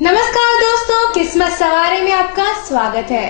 नमस्कार दोस्तों, किस्मत सवारी में आपका स्वागत है।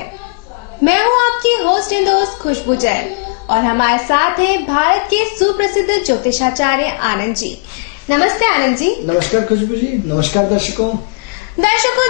मैं हूं आपकी होस्ट एंड दोस्त खुशबू जैन और हमारे साथ हैं भारत के सुप्रसिद्ध ज्योतिषाचार्य आनंद जी। नमस्ते आनंद जी। नमस्कार खुशबू जी। नमस्कार दर्शकों।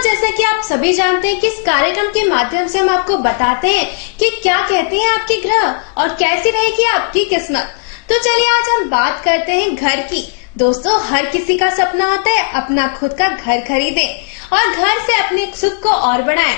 जैसा कि आप सभी जानते हैं कि इस कार्यक्रम के माध्यम से हम आपको बताते हैं कि क्या कहते हैं आपके ग्रह और कैसी रहेगी आपकी किस्मत। तो चलिए आज हम बात करते हैं घर की। दोस्तों, हर किसी का सपना होता है अपना खुद का घर खरीदे और घर से अपने सुख को और बढ़ाएं।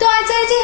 तो आचार्य जी,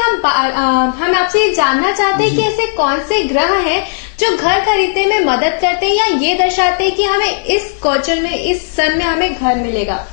हम आपसे ये जानना चाहते हैं कि ऐसे कौन से ग्रह हैं जो घर खरीदने में मदद करते हैं या ये दर्शाते हैं कि हमें इस क्वार्टर में, इस सन में हमें घर मिलेगा।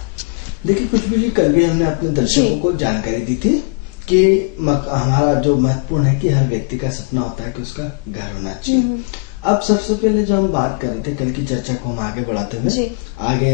देखिए खुशबू जी, कल भी हमने अपने दर्शकों को जानकारी दी थी कि हमारा जो महत्वपूर्ण है कि हर व्यक्ति का सपना होता है कि उसका घर होना चाहिए। अब सबसे पहले जो हम बात कर रहे थे कल की चर्चा को हम आगे बढ़ाते हुए आगे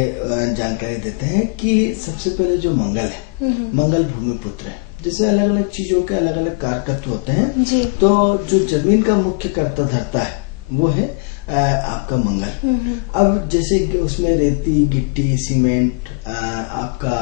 जानकारी देते हैं कि सबसे पहले जो मंगल है, मंगल भूमि पुत्र है, जिससे अलग अलग चीजों के अलग अलग कारकत्व होते हैं। तो जो जमीन का मुख्य कर्ता धरता है वो है आपका मंगल। अब जैसे उसमें रेती, गिट्टी, सीमेंट, आपका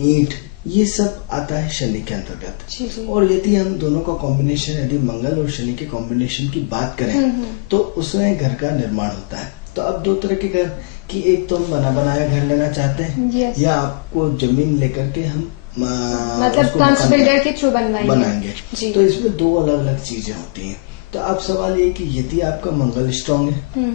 ईंट, ये सब आता है शनि के अंतर्गत। और यदि हम दोनों का कॉम्बिनेशन, यदि मंगल और शनि के कॉम्बिनेशन की बात करें तो उसमें घर का निर्माण होता है। तो अब दो तरह के घर की, एक तो हम बना बनाया घर लेना चाहते हैं या आपको जमीन लेकर के हम मतलब बिल्डर के थ्रू बनाएंगे। तो इसमें दो अलग अलग चीजें होती हैं। तो अब सवाल ये कि यदि आपका मंगल स्ट्रांग है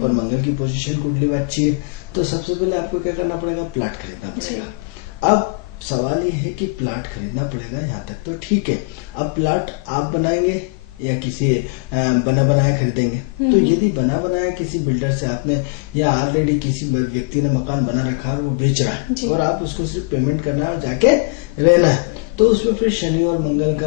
और मंगल की पोजीशन कुंडली में अच्छी है तो सबसे पहले आपको क्या करना पड़ेगा, प्लाट खरीदना पड़ेगा। अब सवाल ये है कि प्लाट खरीदना पड़ेगा, यहाँ तक तो ठीक है। अब प्लाट आप बनाएंगे या किसी बना बनाया खरीदेंगे। तो यदि बना बनाया किसी बिल्डर से आपने या ऑलरेडी किसी व्यक्ति ने मकान बना रखा है और वो बेच रहा है और आप उसको सिर्फ पेमेंट करना है और जाके रहना है, तो उसमें फिर शनि और मंगल का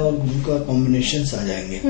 और गुरु का कॉम्बिनेशन आ जाएंगे।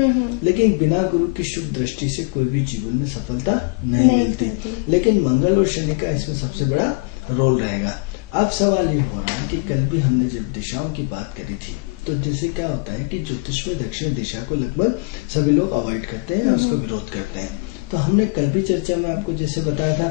लेकिन बिना गुरु की शुभ दृष्टि से कोई भी जीवन में सफलता नहीं मिलती। लेकिन मंगल और शनि का इसमें सबसे बड़ा रोल रहेगा। अब सवाल ये हो रहा है कि कल भी हमने जब दिशाओं की बात करी थी तो जैसे क्या होता है कि ज्योतिष में दक्षिण दिशा को लगभग सभी लोग अवॉइड करते हैं, उसको विरोध करते हैं। तो हमने कल भी चर्चा में आपको जैसे बताया था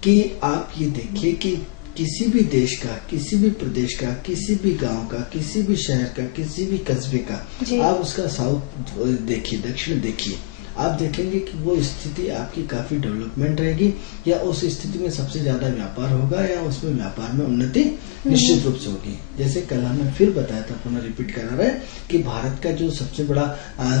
कि आप ये देखिए कि किसी भी देश का, किसी भी प्रदेश का, किसी भी गांव का, किसी भी शहर का, किसी भी कस्बे का आप उसका साउथ देखिए, दक्षिण देखिए, आप देखेंगे कि वो स्थिति आपकी काफी डेवलपमेंट रहेगी या उस स्थिति में सबसे ज्यादा व्यापार होगा या उसमें व्यापार में उन्नति निश्चित रूप से होगी। जैसे कल हमने फिर बताया था, पुनः रिपीट करा रहे हैं कि भारत का जो सबसे बड़ा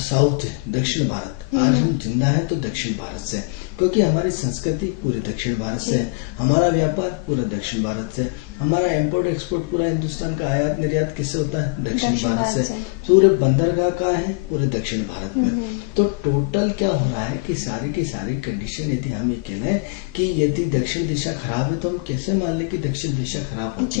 साउथ है, दक्षिण भारत, आज हम जिंदा है तो दक्षिण भारत से, क्योंकि हमारी संस्कृति पूरे दक्षिण भारत से है, हमारा व्यापार पूरा दक्षिण भारत से, हमारा इम्पोर्ट एक्सपोर्ट पूरा हिंदुस्तान का आयात निर्यात किससे होता है, दक्षिण भारत से। पूरे बंदरगाह कहाँ है, पूरे दक्षिण भारत में। तो टोटल क्या हो रहा है कि सारी की सारी कंडीशन, यदि हम ये कह लें कि यदि दक्षिण दिशा खराब है तो हम कैसे मान लें कि दक्षिण दिशा खराब होती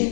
है।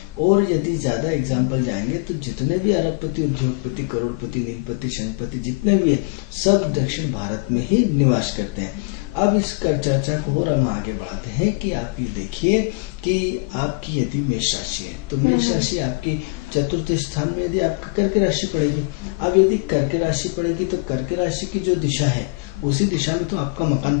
और यदि ज्यादा एग्जाम्पल जाएंगे तो जितने भी अरबपति, उद्योगपति, करोड़पति, नीलपति, शनिपति जितने भी है सब दक्षिण भारत में ही निवास करते हैं। अब इस चर्चा को और हम आगे बढ़ाते हैं कि आप ये देखिए कि आपकी यदि मेष राशि है तो मेष राशि आपकी चतुर्थ स्थान में यदि आपका कर्क राशि पड़ेगी। अब यदि कर्क राशि पड़ेगी तो कर्क राशि की जो दिशा है उसी दिशा में तो आपका मकान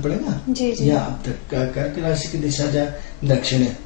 पड़ेगा या अब तक कर्क राशि की दिशा जाए दक्षिण है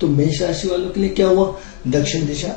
तो मेष राशि वालों के लिए क्या हुआ, दक्षिण दिशा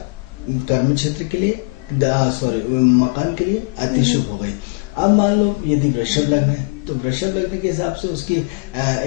कर्म क्षेत्र के लिए, मकान के लिए अति शुभ हो गई। अब मान लो यदि वृषभ लग्न है तो वृषभ लग्न के हिसाब से उसकी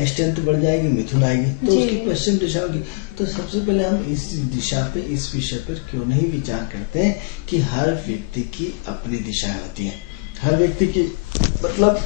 स्ट्रेंथ बढ़ जाएगी, मिथुन आएगी तो उसकी पश्चिम दिशा होगी। तो सबसे पहले हम इस दिशा पे, इस विषय पर क्यों नहीं विचार करते हैं कि हर व्यक्ति की अपनी दिशाएं होती हैं, हर व्यक्ति की मतलब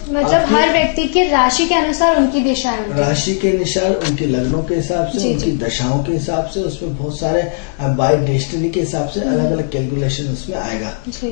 हर व्यक्ति के राशि के अनुसार उनकी दिशाएं होती हैं, राशि के अनुसार उनके लग्नों के हिसाब से, उनकी दशाओं के हिसाब से, उसमें बहुत सारे बाय डेस्टिनी के हिसाब से अलग अलग कैलकुलेशन उसमें आएगा।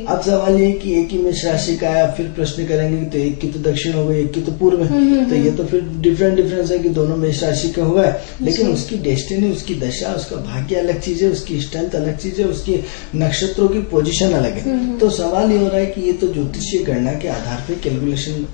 अब सवाल ये कि एक ही मेष राशि का है, फिर प्रश्न करेंगे तो एक की तो दक्षिण हो गई, एक की तो पूर्व है, तो ये तो फिर डिफरेंस है कि दोनों मेष राशि के हो गए। लेकिन उसकी डेस्टिनी, उसकी दशा, उसका भाग्य अलग चीज है, उसकी स्ट्रेंथ अलग चीज है, उसकी नक्षत्रों की पोजीशन अलग है। तो सवाल ये हो रहा है कि ये तो ज्योतिषीय गणना के आधार पर कैलकुलेशन,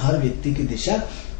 हर व्यक्ति की दिशा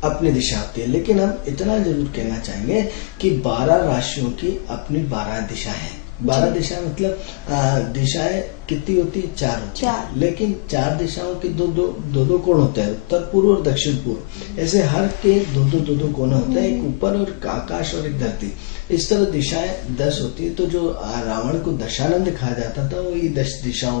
अपनी दिशा होती है। लेकिन हम इतना जरूर कहना चाहेंगे कि 12 राशियों की अपनी 12 दिशा है। 12 दिशा मतलब दिशाएं कितनी होती है? 4 होती है। लेकिन 4 दिशाओं के दो कोण होते हैं, उत्तर पूर्व और दक्षिण पूर्व। ऐसे हर के दो कोण होते हैं, एक ऊपर और आकाश और एक धरती। इस तरह दिशाएं 10 होती है। तो जो रावण को दशानंद कहा जाता था वो ये 10 दिशाओं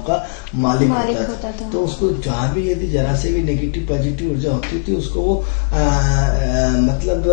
का मालिक होता था। तो उसको जहाँ भी यदि जरा से भी नेगेटिव पॉजिटिव ऊर्जा होती थी उसको वो मतलब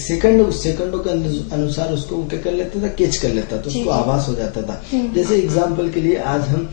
सेकंडों के अनुसार उसको क्या कर लेता था? कैच कर लेता था, तो उसको आभास हो जाता था। जैसे एग्जाम्पल के लिए आज हम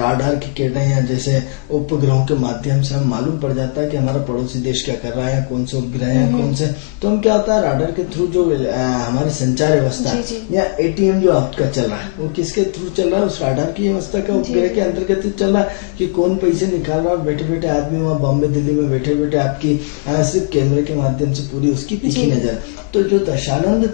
राडार की किरणें या जैसे उपग्रहों के माध्यम से हम मालूम पड़ जाता है कि हमारा पड़ोसी देश क्या कर रहा है, कौन से उपग्रह है, कौन से। तो हम क्या होता है, राडार के थ्रू जो हमारी संचार व्यवस्था या एटीएम जो आपका चल रहा है वो किसके थ्रू चल रहा है? उस राडार की व्यवस्था का उपग्रह के अंतर्गत चल रहा है कि कौन पैसे निकाल रहा है। बैठे बैठे आदमी वहाँ बॉम्बे दिल्ली में बैठे बैठे आपकी सिर्फ कैमरे के माध्यम से पूरी उसकी तिखी नजर। तो जो दशानंद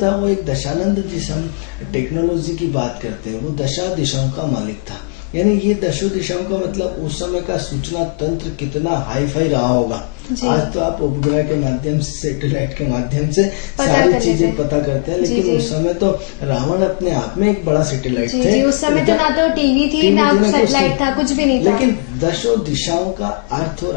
था वो एक दशानंद, जिस हम टेक्नोलॉजी की बात करते हैं, वो दशा दिशाओं का मालिक था। यानी ये दशो दिशाओं का मतलब उस समय का सूचना तंत्र कितना हाई फाई रहा होगा। आज तो आप उपग्रह के माध्यम से, सैटेलाइट के माध्यम से सारी चीजें पता करते हैं, लेकिन उस समय तो रावण अपने आप में एक बड़ा सैटेलाइट थे। उस समय तो ना तो टीवी थी ना सैटेलाइट था, कुछ भी नहीं था। लेकिन दशो दिशाओं का अर्थ और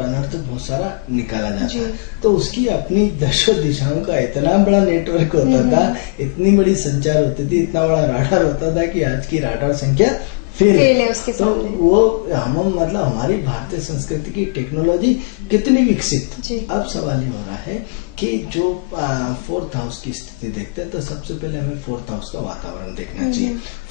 अनर्थ बहुत सारा निकाला जाता है। तो उसकी अपनी दशो दिशाओं का इतना बड़ा नेटवर्क होता था, इतनी बड़ी संचार होती थी, इतना बड़ा राडार होता था कि आज की राडार संख्या फेल है उसके तो वो हम मतलब हमारी भारतीय संस्कृति की टेक्नोलॉजी कितनी विकसित। अब सवाल ये हो रहा है कि जो 4th हाउस की स्थिति देखते हैं तो सबसे पहले हमें 4th हाउस का वातावरण देखना चाहिए,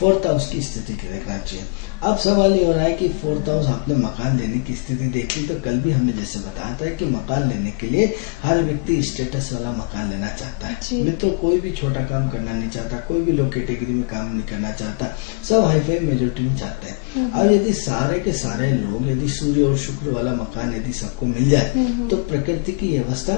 4th हाउस की स्थिति देखना चाहिए। अब सवाल ये हो रहा है कि 4th हाउस आपने मकान लेने की स्थिति देख ली, तो कल भी हमने जैसे बताया था कि मकान लेने के लिए हर व्यक्ति स्टेटस वाला मकान लेना चाहता है। मित्रों, कोई भी छोटा काम करना नहीं चाहता, कोई भी लो कैटेगरी में काम नहीं करना चाहता, सब हाईफाई मेजोरिटी में चाहते हैं। अब यदि सारे के सारे लोग यदि सूर्य और शुक्र वाला मकान यदि सबको मिल जाए तो प्रकृति की व्यवस्था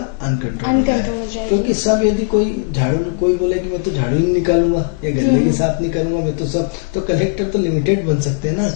अनकंट्रोल हो जाए। क्योंकि सब यदि कोई बोले कि मैं तो झाड़ू ही निकालूंगा या गंदगी की साफ नहीं करूंगा, मैं तो सब, तो कलेक्टर तो लिमिटेड बन सकते हैं ना,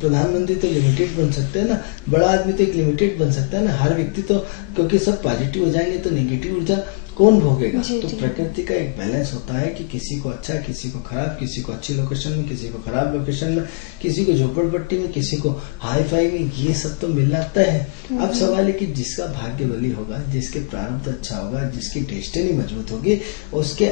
प्रधानमंत्री तो लिमिटेड बन सकते हैं ना, बड़ा आदमी तो एक लिमिटेड बन सकता है ना, हर व्यक्ति तो, क्योंकि सब पॉजिटिव हो जाएंगे तो नेगेटिव ऊर्जा कौन भोगेगा? तो प्रकृति का एक बैलेंस होता है कि किसी को अच्छा, किसी को खराब, किसी को अच्छी लोकेशन में, किसी को खराब लोकेशन में, किसी को झोपड़पट्टी में, किसी को हाई फाई में, ये सब तो मिलना तय है। अब सवाल है कि जिसका भाग्य बली होगा, जिसके प्रारब्ध अच्छा होगा, जिसकी डेस्टिनी मजबूत होगी, उसके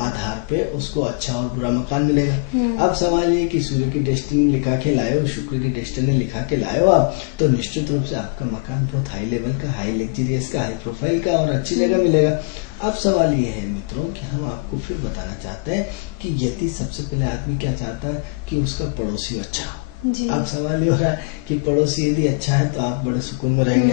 आधार पे उसको अच्छा और बुरा मकान मिलेगा। अब सवाल ये कि सूर्य की डेस्टिनी लिखा के लाए हो, शुक्र की डेस्टिनी लिखा के लाए हो आप, तो निश्चित रूप से आपका मकान बहुत हाई लेवल का, हाई लग्जरियस का, हाई प्रोफाइल का और अच्छी जगह मिलेगा। अब सवाल ये है मित्रों कि हम आपको फिर बताना चाहते हैं कि यदि सबसे पहले आदमी क्या चाहता है कि उसका पड़ोसी अच्छा हो। अब सवाल ये हो रहा है कि पड़ोसी यदि अच्छा है तो आप बड़े सुकून में रहेंगे,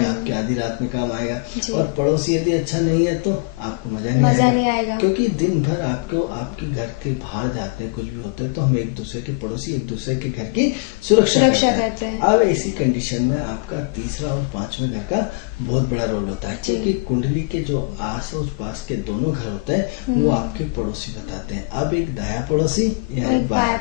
आपके आधी रात में काम आएगा, और पड़ोसी यदि अच्छा नहीं है तो आपको मजा नहीं आएगा। क्योंकि दिन भर आपके घर के बाहर जाते हैं, कुछ भी होता है तो हम एक दूसरे के पड़ोसी, एक दूसरे के घर की सुरक्षा करते हैं। अब ऐसी कंडीशन में आपका तीसरा और 5वें घर का बहुत बड़ा रोल होता है, क्योंकि कुंडली के जो आस और पास के दोनों घर होते हैं वो आपके पड़ोसी बताते हैं। अब एक दाया पड़ोसी या एक बाया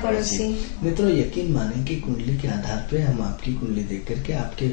पड़ोसी। मित्रों, यकीन माने कि कुंडली के आधार पे हम आपकी कुंडली देख करके आपके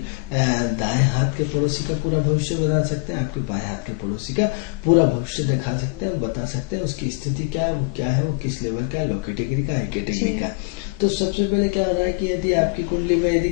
दाएं हाथ के पड़ोसी का पूरा भविष्य बता सकते हैं, आपके बाएं हाथ के पड़ोसी का पूरा भविष्य दिखा सकते हैं, बता सकते हैं उसकी स्थिति क्या है, वो क्या है, वो किस लेवल का है, लो कैटेगरी का, हाई कैटेगरी का। तो सबसे पहले क्या हो रहा है कि यदि आपकी कुंडली में यदि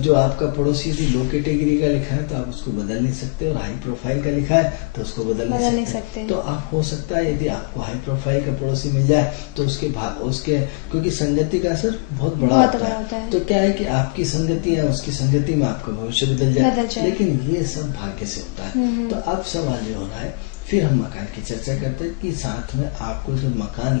जो आपका पड़ोसी यदि लो कैटेगरी का लिखा है तो आप उसको बदल नहीं सकते, और हाई प्रोफाइल का लिखा है तो उसको बदल नहीं सकते। तो आप हो सकता है यदि आपको हाई प्रोफाइल का पड़ोसी मिल जाए तो उसके क्योंकि संगति का असर बहुत बड़ा होता है। तो क्या है कि आपकी संगति है, उसकी संगति में आपका भविष्य बदल जाए, लेकिन ये सब भाग्य से होता है। तो अब सवाल ये हो रहा है, फिर हम मकान की चर्चा करते हैं कि साथ में आपको जब मकान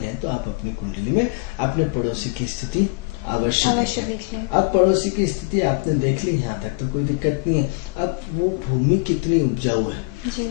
लें तो आप अपनी कुंडली में अपने पड़ोसी की स्थिति अवश्य देख लें। अब पड़ोसी की स्थिति आपने देख ली, यहाँ तक तो कोई दिक्कत नहीं है। अब वो भूमि कितनी उपजाऊ है जी।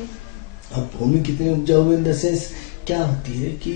अब भूमि कितनी उपजाऊ है इन द सेंस क्या होती है कि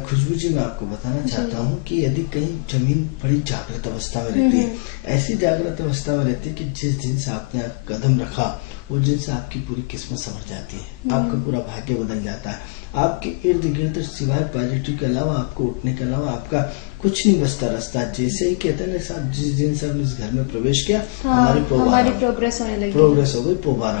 खुशबू जी मैं आपको बताना चाहता हूँ कि यदि कहीं जमीन बड़ी जागृत अवस्था में रहती है, ऐसी जागृत अवस्था में रहती है कि जिस दिन से आपने कदम रखा उस दिन से आपकी पूरी किस्मत संवर जाती है, आपका पूरा भाग्य बदल जाता है। आपके इर्द गिर्द सिवाय पॉजिटिव के अलावा, आपको उठने के अलावा आपका कुछ नहीं बचता रास्ता। जैसे ही कहते हैं ना साहब, जिस दिन से हमने इस घर में प्रवेश किया, हाँ, हमारी प्रोग्रेस होने लगी, प्रोग्रेस हो गई, पोबारा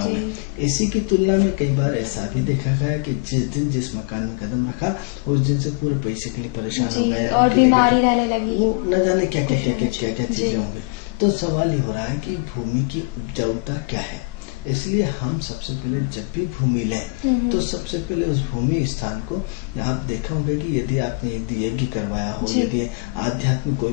हो गई। इसी की तुलना में कई बार ऐसा भी देखा गया कि जिस दिन जिस मकान में कदम रखा उस दिन से पूरे पैसे के लिए परेशान हो गए और बीमारी रहने लगी, वो न जाने क्या क्या चीजें होंगी। तो सवाल ये हो रहा है कि भूमि की उपजाऊता क्या है। इसलिए हम सबसे पहले जब भी भूमि लें तो सबसे पहले उस भूमि स्थान को आप देखा होगा कि यदि आपने यज्ञ करवाया हो, यदि आध्यात्मिक कोई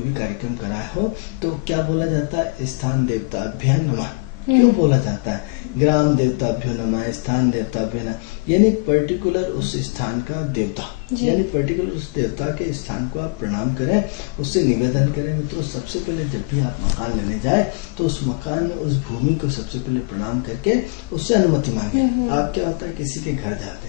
भी कार्यक्रम कराया हो, तो क्या बोला जाता है, स्थान देवता अभ्यां नमः। क्यों बोला जाता है? ग्राम देवता अभ्यो नमः, स्थान देवता अभ्यो नमः, यानी पर्टिकुलर उस स्थान का देवता, यानी पर्टिकुलर उस देवता के स्थान को आप प्रणाम करें, उससे निवेदन करें। मित्रों, सबसे पहले जब भी आप मकान लेने जाए तो उस मकान में उस भूमि को सबसे पहले प्रणाम करके उससे अनुमति मांगे। आप क्या होता है, किसी के घर जाते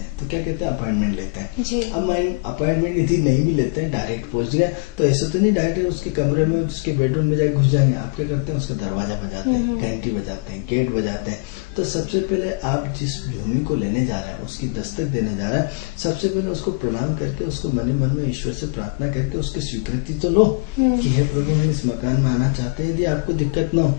हैं तो क्या कहते हैं, अपॉइंटमेंट लेते हैं। अब अपॉइंटमेंट यदि नहीं भी लेते हैं, डायरेक्ट पहुंच गए, तो ऐसा तो नहीं डायरेक्ट उसके कमरे में, उसके बेडरूम में जाके घुस जाएंगे। आप क्या करते हैं, उसका दरवाजा बजाते हैं, घंटी बजाते हैं, गेट बजाते हैं। तो सबसे पहले आप जिस भूमि को लेने जा रहे हैं, उसकी दस्तक देने जा रहे हैं, सबसे पहले उसको प्रणाम करके, उसको मन मन में ईश्वर से प्रार्थना करके उसकी स्वीकृति तो लो कि हे प्रभु, हम इस मकान में आना चाहते हैं, यदि आपको दिक्कत न हो।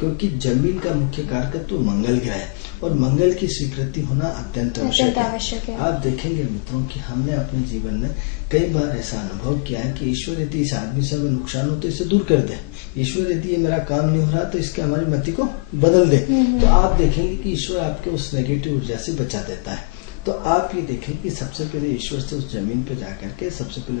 क्योंकि जमीन का मुख्य कारक तो मंगल ग्रह है और मंगल की स्वीकृति होना अत्यंत आवश्यक है। आप देखेंगे मित्रों कि हमने अपने जीवन में कई बार ऐसा अनुभव किया है कि ईश्वर यदि इस आदमी से हमें नुकसान हो तो इसे दूर कर दे, ईश्वर यदि ये मेरा काम नहीं हो रहा तो इसके हमारी मति को बदल दे। तो आप देखेंगे कि ईश्वर आपके उस नेगेटिव ऊर्जा से बचा देता है। तो आप ये देखें कि सबसे पहले ईश्वर से उस जमीन पे जाकर के सबसे पहले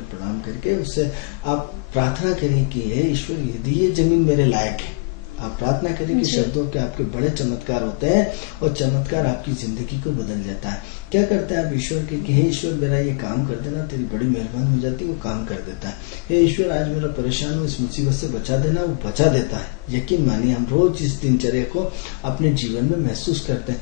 प्रणाम करके उससे आप प्रार्थना करें कि हे ईश्वर, यदि ये जमीन मेरे लायक है। आप प्रार्थना करें कि शब्दों के आपके बड़े चमत्कार होते हैं और चमत्कार आपकी जिंदगी को बदल जाता है। क्या करते हैं आप ईश्वर के कि हे ईश्वर, मेरा ये काम कर देना, तेरी बड़ी मेहरबानी हो जाती है, वो काम कर देता है। हे ईश्वर, आज मेरा परेशान हूँ, इस मुसीबत से बचा देना, वो बचा देता है। यकीन मानिए, हम रोज इस दिनचर्या को अपने जीवन में महसूस करते हैं।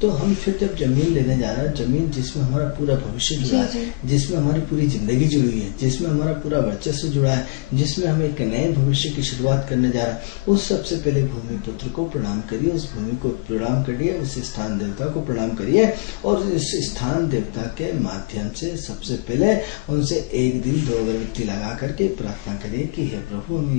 तो हम फिर जब जमीन लेने जा रहे हैं, जमीन जिसमें हमारा पूरा भविष्य जुड़ा है, जिसमें हमारी पूरी जिंदगी जुड़ी है, जिसमें हमारा पूरा वर्चस्व जुड़ा है, जिसमें हम एक नए भविष्य की शुरुआत करने जा रहे हैं, उस सबसे पहले भूमि पुत्र को प्रणाम करिए, उस भूमि को प्रणाम करिए, उस स्थान देवता को प्रणाम करिए और इस स्थान देवता के माध्यम से सबसे पहले उनसे एक दिन 2 अगरबत्ती लगा करके प्रार्थना करिए कि हे प्रभु, हम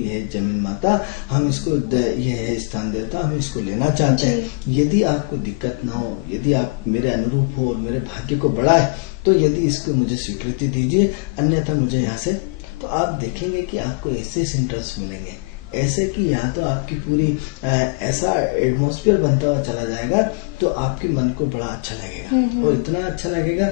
ये जमीन माता, हम इसको, ये है स्थान देवता, हम इसको लेना चाहते हैं। यदि आपको दिक्कत ना हो, यदि आप मेरे अनुरूप हो और मेरे भाग्य को बढ़ाए, तो यदि इसको मुझे स्वीकृति दीजिए, अन्यथा मुझे यहाँ से। तो आप देखेंगे कि आपको ऐसे सेंटर्स मिलेंगे, ऐसे कि यहाँ तो आपकी पूरी ऐसा एटमॉस्फेयर बनता हुआ चला जाएगा, तो आपके मन को बड़ा अच्छा लगेगा और इतना अच्छा लगेगा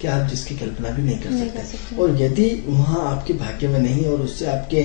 कि आप जिसकी कल्पना भी नहीं कर सकते। और यदि वहाँ आपके भाग्य में नहीं और उससे आपके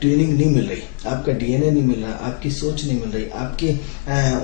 ट्यूनिंग नहीं मिल रही, आपका डीएनए नहीं मिल रहा, आपकी सोच नहीं मिल रही, आपकी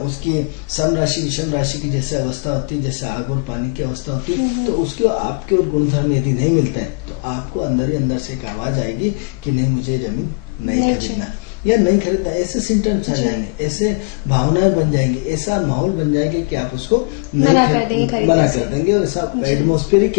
उसकी सम राशि विषम राशि की जैसे अवस्था होती है, जैसे आग और पानी की अवस्था होती है, तो उसके आपके और गुणधर्म यदि नहीं मिलते हैं, तो आपको अंदर ही अंदर से एक आवाज आएगी कि नहीं, मुझे जमीन नहीं खरीदना या नहीं खरीदना। ऐसे सिम्टम्स आ जाएंगे, ऐसे भावनाएं बन जाएंगी, ऐसा माहौल बन जाएगा कि आप उसको मना कर देंगे और ऐसा एटमॉस्फेरिक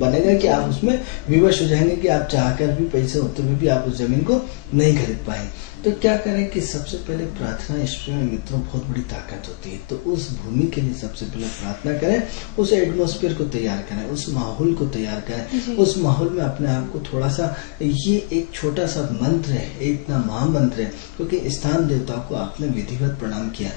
बनेगा कि आप उसमें विवश हो जाएंगे कि आप चाहकर भी, पैसे होते हुए भी आप उस जमीन को नहीं खरीद पाए। तो क्या करें कि सबसे पहले प्रार्थना, ईश्वर में मित्रों बहुत बड़ी ताकत होती है। तो उस भूमि के लिए सबसे पहले प्रार्थना करें, उस एटमॉस्फेयर को तैयार करें, उस माहौल को तैयार करें। उस माहौल में अपने आप को थोड़ा सा, ये एक छोटा सा मंत्र है, इतना महामंत्र है, क्योंकि स्थान देवता को आपने विधिवत प्रणाम किया।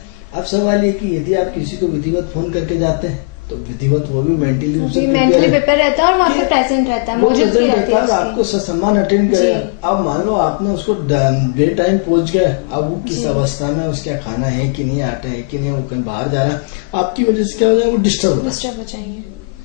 अब सवाल ये कि यदि आप किसी को विधिवत फोन करके जाते हैं तो विधिवत वो भी मेंटली प्रिपेयर रहता है और वहाँ पे प्रेजेंट रहता है, मौजूद रहता है, आपको सम्मान अटेंड करे। अब मान लो आपने उसको डे टाइम पहुंच गए, अब वो किस अवस्था में, उसका खाना है कि नहीं, आटा है कि नहीं, वो कहीं बाहर जा रहा है, आपकी वजह से क्या हो जाएगा, वो डिस्टर्ब हो जाएंगे।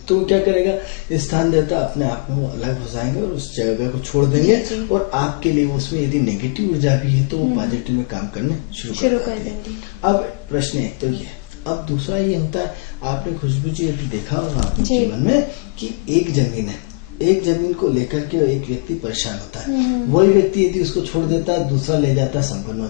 तो क्या करेगा, स्थान देवता अपने आप में वो अलग हो जाएंगे और उस जगह को छोड़ देंगे और आपके लिए उसमें यदि नेगेटिव ऊर्जा भी है तो वो पॉजिटिव में काम करने शुरू कर देंगे। अब प्रश्न है तो ये, अब दूसरा ये होता है, आपने खुशबू जी यदि देखा होगा अपने जीवन में कि एक जमीन है, एक जमीन को लेकर के एक व्यक्ति परेशान होता है, वही व्यक्ति यदि उसको छोड़ देता है, दूसरा ले जाता है, संपन्न हो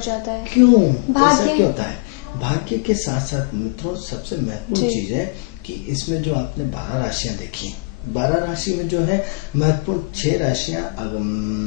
जाता है। क्यों, ऐसा क्यों होता है? भाग्य के साथ साथ मित्रों सबसे महत्वपूर्ण चीज है कि इसमें जो आपने 12 राशियां देखी, 12 राशि में जो है महत्वपूर्ण 6 राशियां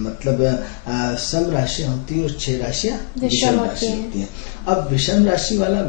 मतलब सम राशियां होती है और 6 राशियां विषम राशि होती है। अब विषम राशि वाला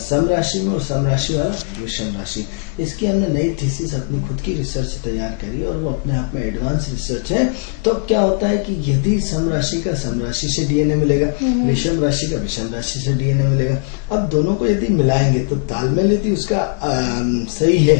सम राशि में और सम राशि वाला विषम राशि, इसकी हमने नई थीसिस अपनी खुद की रिसर्च तैयार करी और वो अपने आप में एडवांस रिसर्च है। तो अब क्या होता है कि यदि सम राशि का सम राशि से डीएनए मिलेगा, विषम राशि का विषम राशि से डीएनए मिलेगा। अब दोनों को यदि मिलाएंगे तो तालमेल यदि उसका सही है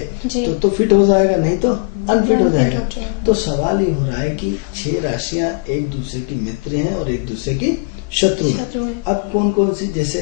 तो फिट हो जाएगा, नहीं तो अनफिट हो जाएगा। तो सवाल ये हो रहा है कि 6 राशियां एक दूसरे की मित्र हैं और एक दूसरे की शत्रु है। अब कौन कौन सी, जैसे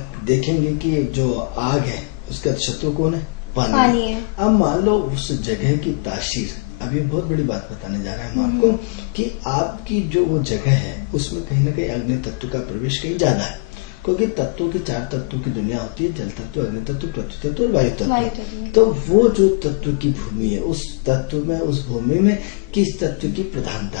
देखेंगे कि जो आग है उसका शत्रु कौन है, पानी है। अब मान लो उस जगह की तासीर, अभी बहुत बड़ी बात बताने जा रहे हैं हम आपको कि आपकी जो वो जगह है उसमें कहीं ना कहीं अग्नि तत्व का प्रवेश कहीं ज्यादा है, क्योंकि तत्वों की 4 तत्वों की दुनिया होती है, जल तत्व, अग्नि तत्व, पृथ्वी तत्व और वायु तत्व। तो वो जो तत्व की भूमि है उस तत्व में, उस भूमि में किस तत्व की प्रधानता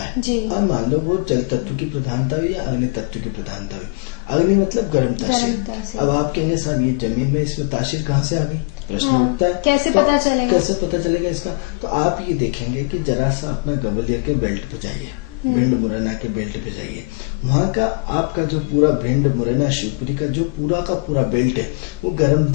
है। अब मान लो वो जल तत्व की प्रधानता हुई या अग्नि तत्व की प्रधानता हुई। अग्नि मतलब गर्म तासीर। अब आप कहेंगे साहब ये जमीन में इसमें तासीर कहाँ से आ गई, प्रश्न उठता है, कैसे पता चलेगा, कैसे पता चलेगा इसका। तो आप ये देखेंगे कि जरा सा अपना ग्वालियर के बेल्ट पे जाइए, भिंड मुरैना के बेल्ट पे जाइए, वहाँ का आपका जो पूरा भिंड मुरैना शिवपुरी का जो पूरा का पूरा बेल्ट है वो गरम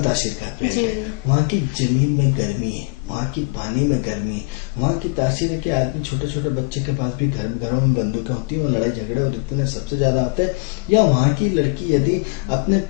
तासीर का बेल्ट है। वहाँ की जमीन में गर्मी है, वहाँ की पानी में गर्मी है, वहाँ की तासीर है कि आदमी, छोटे छोटे बच्चे के पास भी घरों में बंदूकें होती है और लड़ाई झगड़े और इतने सबसे ज्यादा होते हैं। या वहाँ की लड़की यदि अपने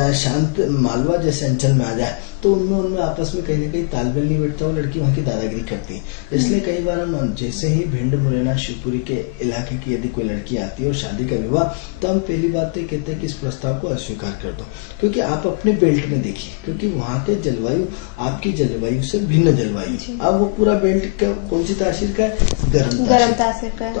शांत मालवा जैसे अंचल में आ जाए तो उनमें आपस में कहीं ना कहीं तालमेल नहीं बैठता, वो लड़की वहाँ की दादागिरी करती है। इसलिए कई बार हम जैसे ही भिंड मुरैना शिवपुरी के इलाके की यदि कोई लड़की आती है और शादी का विवाह, तो हम पहली बात तो कहते हैं कि इस प्रस्ताव को अस्वीकार कर दो, क्योंकि आप अपने बेल्ट में देखिए, क्योंकि वहाँ के जलवायु आपकी जलवायु से भिन्न जलवायु। अब वो पूरा बेल्ट का कौन सी तासीर का है, गर्म तासीर का। तो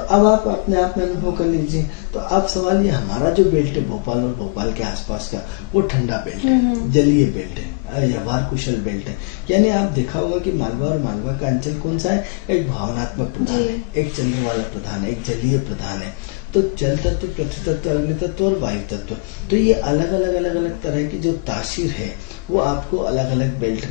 अब आप अपने आप में अनुभव कर लीजिए। तो अब सवाल ये, हमारा जो बेल्ट है भोपाल और भोपाल के आसपास का, वो ठंडा बेल्ट है, जलीय बेल्ट है, व्यवहार कुशल बेल्ट है। यानी आप देखा होगा कि मालवा और मालवा का अंचल कौन सा है, एक भावनात्मक प्रधान है, एक चंद्र वाला प्रधान है, एक जलीय प्रधान है। तो जल तत्व, पृथ्वी तत्व, अग्नि तत्व और वायु तत्व, तो ये अलग अलग तरह की जो तासीर है वो आपको अलग अलग बेल्ट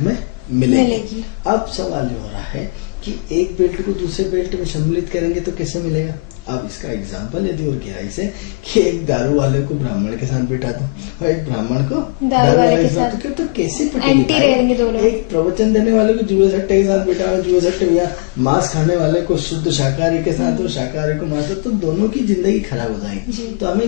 में मिलेगी। अब सवाल ये हो रहा है कि एक बेल्ट को दूसरे बेल्ट में सम्मिलित करेंगे तो कैसे मिलेगा। अब इसका एग्जाम्पल यदि और गहराई से कि एक दारू वाले को ब्राह्मण के साथ बिठा दो और एक ब्राह्मण को दारू वाले के साथ, तो कैसे पटेगी। एक प्रवचन देने वाले को जुए सट्टे के साथ बिठा, जुए सट्टे या मांस खाने वाले को शुद्ध शाकाहारी के साथ और शाकाहारी को मांस, तो दोनों की जिंदगी खराब हो जाएगी। तो हमें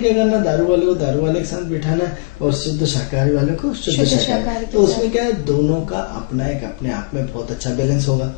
क्या करना, दारू वाले को दारू वाले के साथ बिठाना और शुद्ध शाकाहारी वाले को शुद्ध शाकाहारी। तो उसमें क्या है, दोनों का अपना एक अपने आप में बहुत अच्छा बैलेंस होगा।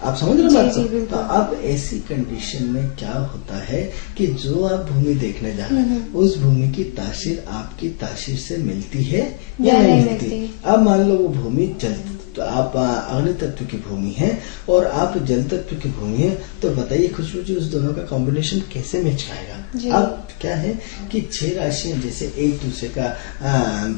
आप समझ रहे बात को। तो अब ऐसी कंडीशन में क्या होता है कि जो आप भूमि देखने जा रहे हैं उस भूमि की तासीर आपकी तासीर से मिलती है या नहीं मिलती। अब मान लो वो भूमि जल, तो आप अग्नि तत्व की भूमि है और आप जल तत्व की भूमि है, तो बताइए खुशबू जी उस दोनों का कॉम्बिनेशन कैसे मैच खाएगा। अब क्या है कि 6 राशियां जैसे एक दूसरे का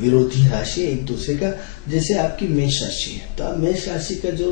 विरोधी राशि, एक दूसरे का, जैसे आपकी मेष राशि है तो अब मेष राशि का जो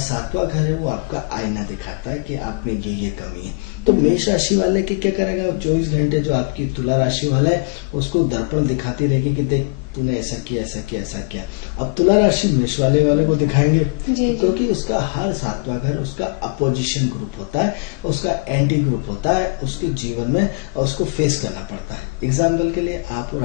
7वां घर है वो आपका आईना दिखाता है कि आप में ये कमी है। तो मेष राशि वाले के क्या करेगा, 24 घंटे जो आपकी तुला राशि वाला है उसको दर्पण दिखाती रहेगी कि देख तूने ऐसा किया, ऐसा किया, ऐसा किया। अब तुला राशि मेष वाले को दिखाएंगे क्योंकि उसका हर 7वां घर उसका अपोजिशन ग्रुप होता है, उसका एंटी ग्रुप होता है उसके जीवन में, और उसको फेस करना पड़ता है। एग्जाम्पल के लिए आप और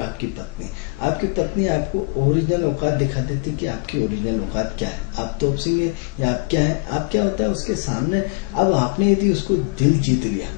आपकी पत्नी आपको ओरिजिनल औकात दिखा देती कि आपकी ओरिजिनल औकात क्या है, आप तोप सिंह है या आप क्या है, आप क्या होता है उसके सामने। अब आपने यदि उसको दिल जीत लिया,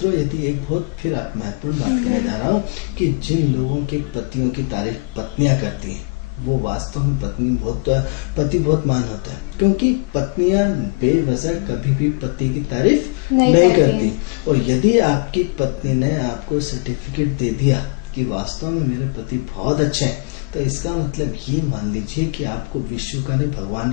तो यदि एक बहुत फिर आप महत्वपूर्ण बात करने जा रहा हूँ कि जिन लोगों के पतियों की तारीफ पत्नियां करती हैं वो वास्तव में पति बहुत मान होता है, क्योंकि पत्नियां बेवजह कभी भी पति की तारीफ नहीं करती। और यदि आपकी पत्नी ने आपको सर्टिफिकेट दे दिया कि वास्तव में मेरे पति बहुत अच्छे हैं, तो इसका मतलब ये मान लीजिए कि आपको विश्व का नहीं, भगवान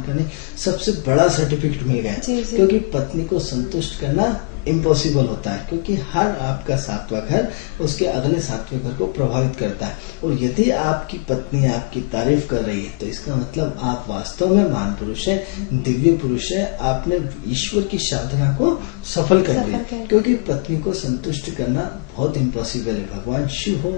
का नहीं, सबसे बड़ा सर्टिफिकेट मिल गया। क्योंकि पत्नी को संतुष्ट करना इम्पॉसिबल होता है, क्योंकि हर आपका 7वां घर उसके अगले 7वें घर को प्रभावित करता है। और यदि आपकी पत्नी आपकी तारीफ कर रही है तो इसका मतलब आप वास्तव में महान पुरुष है, दिव्य पुरुष है, आपने ईश्वर की साधना को सफल कर लिया। क्योंकि पत्नी को संतुष्ट करना बहुत इम्पॉसिबल है। भगवान शिव हो,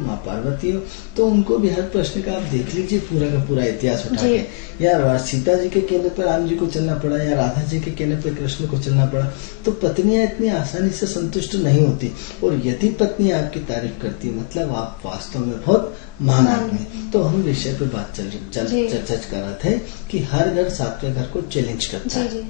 माँ पार्वती हो, तो उनको भी हर प्रश्न का आप देख लीजिए पूरा का पूरा इतिहास उठा के, या सीता जी के कहने पर राम जी को चलना पड़ा, या राधा जी के कहने पर कृष्ण को चलना पड़ा। तो पत्नियां इतनी आसानी से संतुष्ट नहीं होती, और यदि पत्नी आपकी तारीफ करती है मतलब आप वास्तव में बहुत महान आदमी। तो हम विषय पे बात चर्चा कर रहे थे कि हर घर सातवें घर को चैलेंज करता है,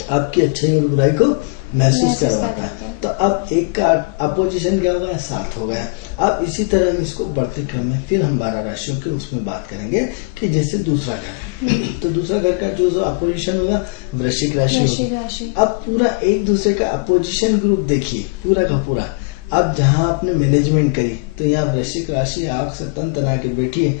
आपकी अच्छाई और बुराई को महसूस करवाता है। तो अब एक का अपोजिशन क्या होगा, 7 हो गया। अब इसी तरह हम इसको बढ़ते क्रम में फिर हम 12 राशियों के उसमें बात करेंगे कि जैसे दूसरा घर तो दूसरा घर का जो अपोजिशन होगा वृश्चिक राशि होगी। अब पूरा एक दूसरे का अपोजिशन ग्रुप देखिए पूरा का पूरा। अब जहां आपने मैनेजमेंट करी तो यहाँ वृश्चिक राशि आग से तन तना के बैठी है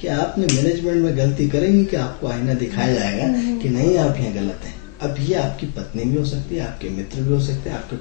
कि आपने मैनेजमेंट में गलती करेंगे कि आपको आईना दिखाया जाएगा कि नहीं आप यहाँ गलत है। अब ये आपकी पत्नी भी हो सकती है, आपके मित्र भी हो सकते हैं, आपके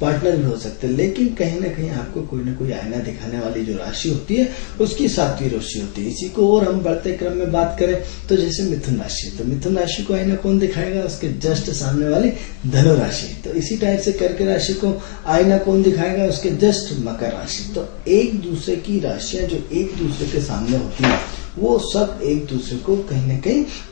पार्टनर भी हो सकते हैं, लेकिन कहीं ना कहीं आपको कोई ना कोई आईना दिखाने वाली जो राशि होती है उसकी 7वीं राशि होती है। इसी को और हम बढ़ते क्रम में बात करें तो जैसे मिथुन राशि, तो मिथुन राशि को आईना कौन दिखाएगा, उसके जस्ट सामने वाली धनु राशि। तो इसी टाइप से कर्क राशि को आईना कौन दिखाएगा, उसके जस्ट मकर राशि। तो एक दूसरे की राशियां जो एक दूसरे के सामने होती है वो सब एक दूसरे को कहीं न कहीं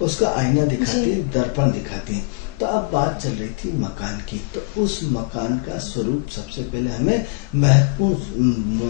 उसका आईना दिखाती है, दर्पण दिखाती है। तो अब बात चल रही थी मकान की, तो उस मकान का स्वरूप सबसे पहले हमें महत्वपूर्ण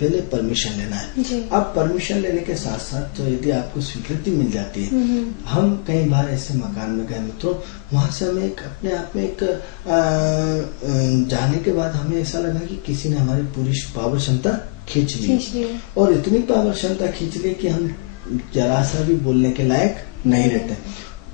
पहले परमिशन लेना है। अब परमिशन लेने के साथ साथ तो यदि आपको स्वीकृति मिल जाती है, हम कई बार ऐसे मकान में गए मित्रों, वहां से हमें एक अपने आप में एक जाने के बाद हमें ऐसा लगा कि किसी ने हमारी पूरी पावर क्षमता खींच ली, और इतनी पावर क्षमता खींच ली कि हम जरा सा भी बोलने के लायक नहीं रहते।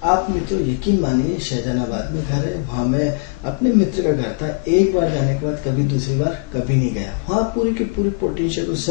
आप मित्रों यकीन मानिए, शाहजहानाबाद में घर है, वहाँ मैं अपने मित्र का घर था, एक बार जाने के बाद कभी दूसरी बार कभी नहीं गया। वहाँ पूरी की पूरी पोटेंशियल उस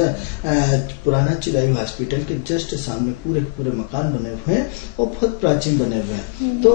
पुराना चिरायु हॉस्पिटल के जस्ट सामने पूरे के पूरे मकान बने हुए हैं और बहुत प्राचीन बने हुए हैं। तो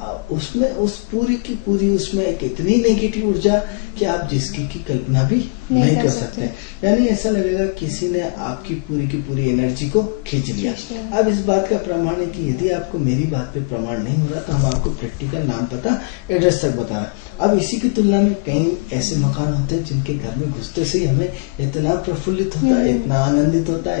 उसमें उस पूरी की पूरी उसमें एक इतनी नेगेटिव ऊर्जा कि आप जिसकी की कल्पना भी नहीं कर सकते। यानी ऐसा लगेगा किसी ने आपकी पूरी की पूरी एनर्जी को खींच लिया। अब इस बात का प्रमाण है कि यदि आपको मेरी बात पे प्रमाण नहीं हो रहा तो हम आपको प्रैक्टिकल नाम पता एड्रेस तक बता रहे हैं। अब इसी की तुलना में कई ऐसे मकान होते हैं जिनके घर में घुसते से ही हमें इतना प्रफुल्लित होता है, इतना आनंदित होता है,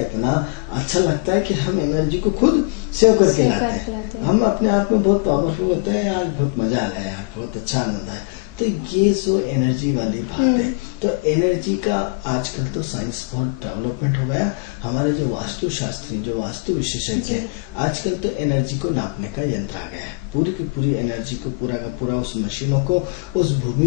इतना अच्छा लगता है कि हम एनर्जी को खुद सेव करके लाते हैं। हम अपने आप में बहुत पावरफुल होते हैं, यार बहुत मजा आ रहा है, यार बहुत अच्छा आनंद आया। तो ये जो एनर्जी वाली बात है, तो एनर्जी का आजकल तो साइंस बहुत डेवलपमेंट हो गया। हमारे जो वास्तु शास्त्री, जो वास्तु विशेषज्ञ है, आजकल तो एनर्जी को नापने का यंत्र आ गया है। पूरी की पूरी एनर्जी को पूरा का पूरा उस मशीनों को, उस भूमि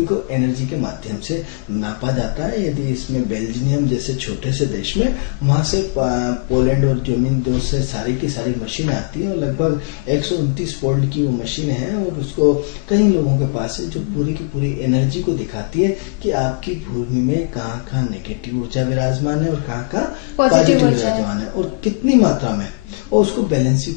को एनर्जी के माध्यम से नापा जाता है। यदि इसमें बेल्जियम जैसे छोटे से देश में, वहां से पोलैंड और जर्मनी दो से सारी की सारी मशीनें आती है और लगभग 129 वोल्ट की वो मशीन है, और उसको कई लोगों के पास है जो पूरी की पूरी एनर्जी को दिखाती है कि आपकी भूमि में कहाँ नेगेटिव ऊर्जा विराजमान है और कहाँ पॉजिटिव विराजमान है और कितनी मात्रा में, और उसको बैलेंसिंग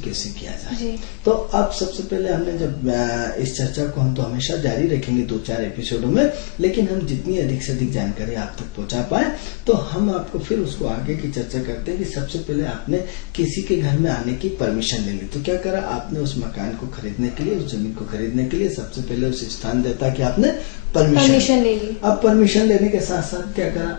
कैसे किया जाए। तो अब सबसे पहले हमने जब इस चर्चा को हम तो हमेशा जारी रखेंगे 2-4 एपिसोडों में, लेकिन हम जितनी अधिक से अधिक जानकारी आप तक पहुंचा पाए तो हम आपको फिर उसको आगे की चर्चा करते हैं कि सबसे पहले आपने किसी के घर में आने की परमिशन ले ली। तो क्या करा आपने, उस मकान को खरीदने के लिए, उस जमीन को खरीदने के लिए सबसे पहले उस स्थान देता कि आपने परमिशन ले ली। अब परमिशन लेने के साथ साथ क्या करा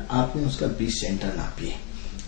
आपने, उसका 20 सेंटर नापिए।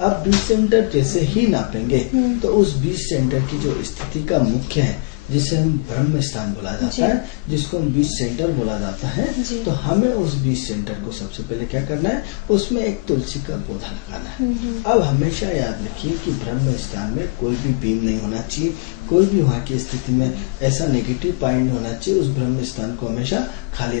अब 20 सेंटर जैसे ही नापेंगे तो उस 20 सेंटर की जो स्थिति का मुख्य है, जिसे हम ब्रह्म स्थान बोला जाता है, जिसको हम 20 सेंटर बोला जाता है, तो हमें उस 20 सेंटर को सबसे पहले क्या करना है, उसमें एक तुलसी का पौधा लगाना है। अब हमेशा याद रखिए कि ब्रह्म स्थान में कोई भी बीम नहीं होना चाहिए, कोई भी वहाँ की स्थिति में ऐसा नेगेटिव पॉइंट होना चाहिए। उस ब्रह्म स्थान को हमेशा खाली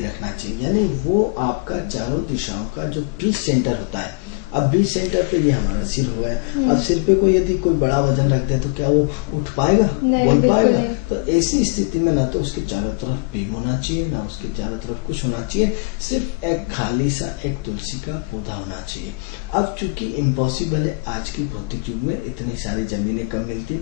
रखना चाहिए, यानी वो आपका चारों दिशाओं का जो 20 सेंटर होता है। अब 20 सेंटर पे ये हमारा सिर हुआ है। अब सिर पे कोई यदि कोई बड़ा वजन रख दे तो क्या वो उठ पाएगा, बोल पाएगा? तो ऐसी स्थिति में ना तो उसके चारों तरफ बीम होना चाहिए, ना उसके चारों तरफ कुछ होना चाहिए, सिर्फ एक खाली सा एक तुलसी का पौधा होना चाहिए। अब चूंकि इम्पॉसिबल है, आज की भौतिक युग में इतनी सारी जमीनें कम मिलती है,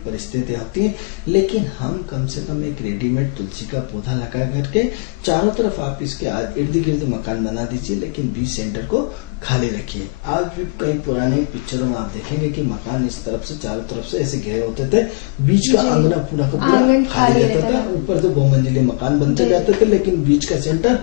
परिस्थितियां होती है, लेकिन हम कम से कम एक रेडीमेड तुलसी का पौधा लगा करके चारों तरफ आप इसके इर्द गिर्द मकान बना दीजिए, लेकिन 20 सेंटर को खाली रखिए। आज भी कई पुरानी पिक्चरों में आप देखेंगे कि मकान इस तरफ से चारों तरफ से ऐसे घिरे होते थे, बीच का आंगना पूरा का पूरा खाली रहता था। ऊपर तो बहुमंजिले मकान बनते जाते थे, लेकिन बीच का सेंटर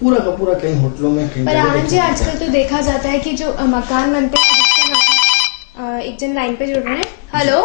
पूरा का पूरा कई होटलों में कहीं। पर आनंद जी आजकल तो देखा जाता है कि जो मकान बनते हैं, एक जन लाइन पे जुड़ रहे हैं। हेलो,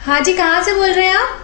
हाँ जी, कहाँ से बोल रहे हैं आप?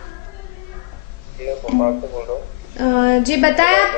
भोपाल से बोल रहा हूँ। जी बताएं आप।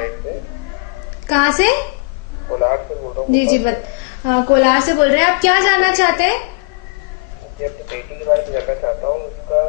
कहाँ से? कोलार से बोल रहा हूँ। जी कोलार से बोल रहे हैं। आप क्या जानना चाहते हैं? मैं अपनी बेटी के बारे में जानना चाहता हूँ। उसका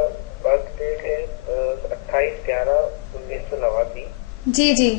बर्थ डेट है 28/11/1989। जी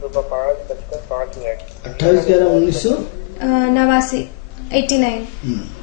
सुबह 5:05। 28/11/1989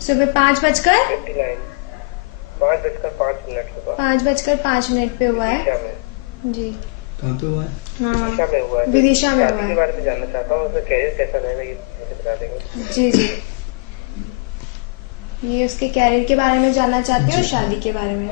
सुबह 5:59 सुबह 5:05 पे हुआ है। जी कहाँ पे हुआ है? विदिशा में हुआ है। विदिशा में हुआ शादी है। के बारे में जानना चाहता हूँ। उसका कैरियर कैसा रहेगा ये मुझे बता देंगे? जी ये उसके कैरियर के बारे में जानना चाहते हैं और शादी के बारे में।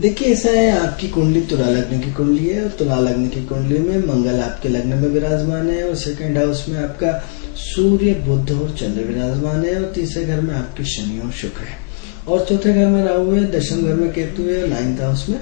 देखिए ऐसा है, आपकी कुंडली तुला लग्न की कुंडली है और तुला लग्न की कुंडली में मंगल आपके लग्न में विराजमान है और सेकंड हाउस में आपका सूर्य बुध और चंद्र विराजमान है और तीसरे घर में आपके शनि और शुक्र है और चौथे घर में राहु है, दशम घर में केतु है और 9th हाउस में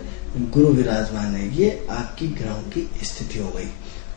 गुरु विराजमान है। ये आपकी ग्रहों की स्थिति हो गई।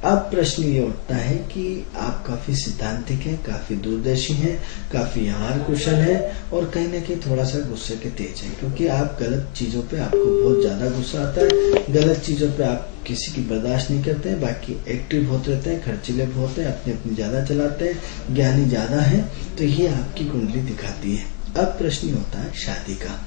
अब प्रश्न ये उठता है कि आप काफी सिद्धांतिक हैं, काफी दूरदर्शी हैं, काफी व्यवहार कुशल हैं और कहीं न कहीं थोड़ा सा गुस्से के तेज हैं, क्योंकि आप गलत चीजों पे आपको बहुत ज्यादा गुस्सा आता है, गलत चीजों पे आप किसी की बर्दाश्त नहीं करते हैं, बाकी एक्टिव होते रहते हैं, खर्चीले होते हैं, अपनी ज्यादा चलाते हैं, ज्ञानी ज्यादा है, तो ये आपकी कुंडली दिखाती है। अब प्रश्न होता है शादी का।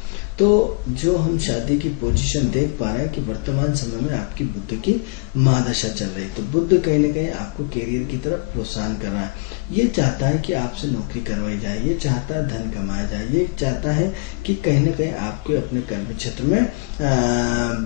तो जो हम शादी की पोजीशन देख पा रहे हैं कि वर्तमान समय में आपकी बुध की महादशा चल रही है, तो बुध कहीं न कहीं आपको कैरियर की तरफ प्रोत्साहन कर रहा है। ये चाहता है कि आपसे नौकरी करवाई जाए, ये चाहता है धन कमाया जाए, ये चाहता है कि कहीं न कहीं आपको अपने कर्म क्षेत्र में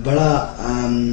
बड़ा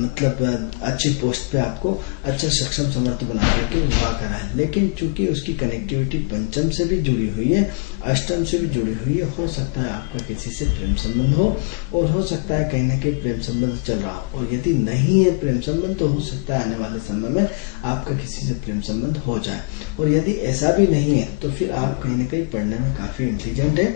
मतलब अच्छी पोस्ट पे आपको अच्छा सक्षम समर्थ बना करके विवाह कराए। लेकिन चूंकि उसकी कनेक्टिविटी पंचम से भी जुड़ी हुई है, अष्टम से भी जुड़ी हुई है, हो सकता है आपका किसी से प्रेम संबंध हो और हो सकता है कहीं न कहीं प्रेम संबंध चल रहा हो, और यदि नहीं है प्रेम संबंध तो हो सकता है आने वाले समय में आपका किसी से प्रेम संबंध हो जाए। और यदि ऐसा भी नहीं है तो फिर आप कहीं न कहीं पढ़ने में काफी इंटेलिजेंट है,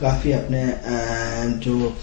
काफी अपने जो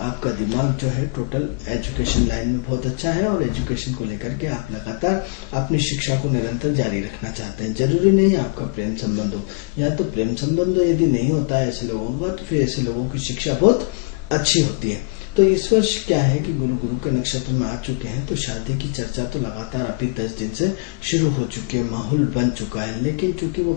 आपका दिमाग जो है टोटल एजुकेशन लाइन में बहुत अच्छा है और एजुकेशन को लेकर के आप लगातार अपनी शिक्षा को निरंतर जारी रखना चाहते हैं। जरूरी नहीं आपका प्रेम संबंध हो, या तो प्रेम संबंध यदि नहीं होता है ऐसे लोगों का तो फिर ऐसे लोगों की शिक्षा बहुत अच्छी होती है। तो इस वर्ष क्या है कि गुरु के नक्षत्र में आ चुके हैं, तो शादी की चर्चा तो लगातार अभी 10 दिन से शुरू हो चुकी है, माहौल बन चुका है, लेकिन चूंकि वो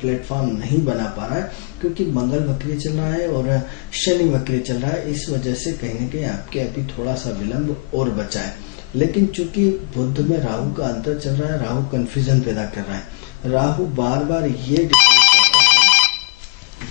प्लेटफॉर्म नहीं बना पा रहा है क्योंकि मंगल वक्री चल रहा है और शनि वक्री चल रहा है, इस वजह से कहीं न कहीं आपके अभी थोड़ा सा विलंब और बचा है। लेकिन चूंकि बुध में राहु का अंतर चल रहा है, राहु कंफ्यूजन पैदा कर रहा है, राहु बार बार ये डिसाइड करता है।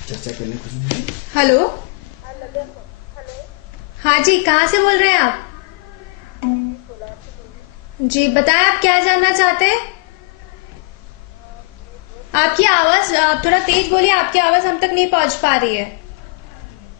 चर्चा करने कुछ भी। हेलो हाँ जी, कहाँ से बोल रहे हैं आप? जी बताएं, आप क्या जानना चाहते हैं? आपकी आवाज आप थोड़ा तेज बोलिए, आपकी आवाज हम तक नहीं पहुंच पा रही है।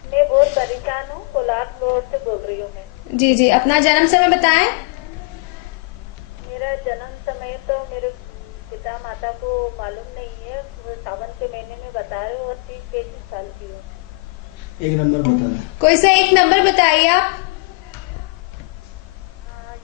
मैं बहुत परेशान हूँ, कोलार फ्लोर से बोल रही हूँ मैं। जी अपना जन्म समय बताएं। मेरा जन्म समय तो मेरे पिता माता को मालूम नहीं है, वो सावन के महीने में बता रहे हो और 30-33 साल की हूँ। एक नंबर बता रहे। कोई सा एक नंबर बताइए आप।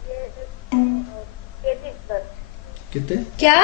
ये 33 वर्ष। कितने? क्या?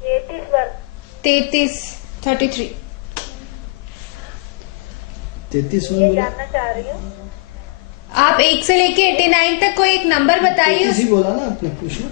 33 वर्ष। 33 33 33 ये जानना चाह रही हूँ। आप 1 से लेके 89 तक कोई एक नंबर बताइए। इसी बोला ना आपने, पूछना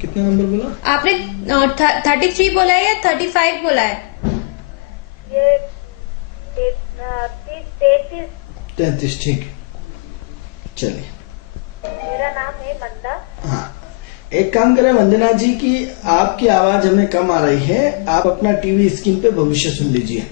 कितना नंबर बोला आपने? 33 बोला है या 35 बोला है? ये 33। ठीक है, चलिए। मेरा नाम है मंदा। हाँ, एक काम करें वंदना जी की आपकी आवाज हमें कम आ रही है, आप अपना टीवी स्क्रीन पे भविष्य सुन लीजिए।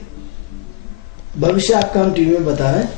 भविष्य आपका हम टीवी में बता रहे हैं।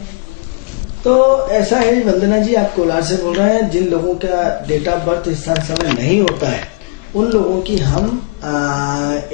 तो ऐसा है वंदना जी, आप कोलार से बोल रहे हैं, जिन लोगों का डेट ऑफ बर्थ स्थान समय नहीं होता है उन लोगों की हम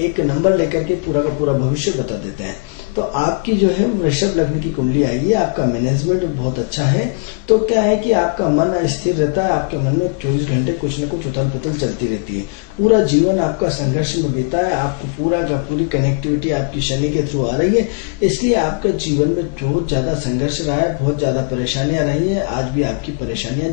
एक नंबर लेकर के पूरा का पूरा भविष्य बता देते हैं। तो आपकी जो है वृषभ लग्न की कुंडली आई है, आपका मैनेजमेंट बहुत अच्छा है। तो क्या है कि आपका मन स्थिर रहता है, आपके मन में 24 घंटे कुछ न कुछ उथल पुथल चलती रहती है, पूरा जीवन आपका संघर्ष में बीता है, आपको पूरा का पूरी कनेक्टिविटी आपकी शनि के थ्रू आ रही है, इसलिए आपका जीवन में बहुत ज्यादा संघर्ष रहा है, बहुत ज्यादा परेशानियां रही है, आज भी आपकी परेशानियां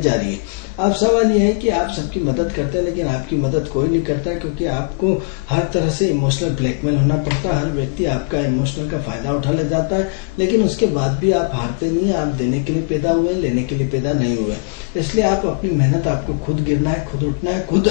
जारी है। अब सवाल यह है कि आप सबकी मदद करते हैं लेकिन आपकी मदद कोई नहीं करता, क्योंकि आपको हर तरह से इमोशनल ब्लैकमेल होना पड़ता है, हर व्यक्ति आपका इमोशनल का फायदा उठा ले जाता है, लेकिन उसके बाद भी आप हारते नहीं है। आप देने के लिए पैदा हुए, लेने के लिए पैदा नहीं हुए। इसलिए आप अपनी मेहनत, आपको खुद गिरना है, खुद उठना है, खुद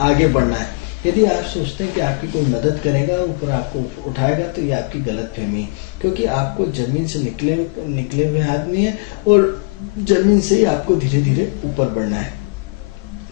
आगे बढ़ना है। यदि आप सोचते हैं कि आपकी कोई मदद करेगा, ऊपर आपको उठाएगा, तो ये आपकी गलतफहमी है, क्योंकि आपको जमीन से निकले हुए आदमी है और जमीन से ही आपको धीरे धीरे ऊपर बढ़ना है।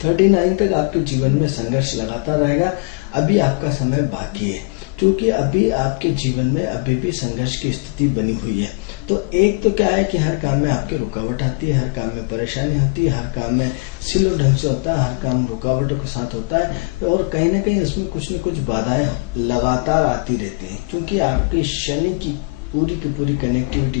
39 तक आपके जीवन में संघर्ष लगातार रहेगा। अभी आपका समय बाकी है, क्योंकि अभी आपके जीवन में अभी भी संघर्ष की स्थिति बनी हुई है। तो एक तो क्या है कि हर काम में आपके रुकावट आती है, हर काम में परेशानी होती है, हर काम में स्लो ढंग से होता है, हर काम रुकावटों के साथ होता है, और कहीं ना कहीं उसमें कुछ न कुछ बाधाएं लगातार आती रहती हैं, क्योंकि आपकी शनि की पूरी कनेक्टिविटी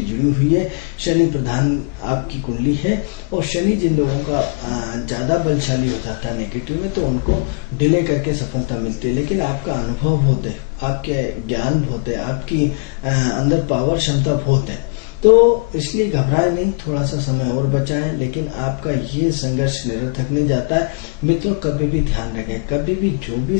जुड़ी हुई है। शनि प्रधान आपकी कुंडली है, और शनि जिन लोगों का ज्यादा बलशाली हो जाता है नेगेटिव में, तो उनको डिले करके सफलता मिलती है। लेकिन आपका अनुभव बहुत है, आपके ज्ञान बहुत है, आपकी अंदर पावर क्षमता बहुत है, तो इसलिए घबराए नहीं, थोड़ा सा समय और बचा है। लेकिन आपका ये संघर्ष निरर्थक नहीं जाता है। मित्रों, कभी भी ध्यान रखें, कभी भी जो भी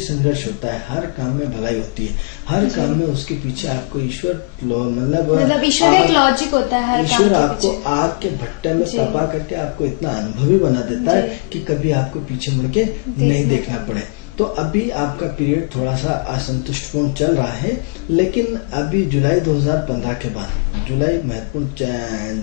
संघर्ष होता है, हर काम में भलाई होती है, हर काम में उसके पीछे आपको ईश्वर मतलब ईश्वर एक लॉजिक होता है। हर ईश्वर आपको आग के भट्टे में तपा करके आपको इतना अनुभवी बना देता है कि कभी आपको पीछे मुड़ के नहीं देखना पड़े। तो अभी आपका पीरियड थोड़ा सा असंतुष्टपूर्ण चल रहा है, लेकिन अभी जुलाई 2015 के बाद, जुलाई महत्वपूर्ण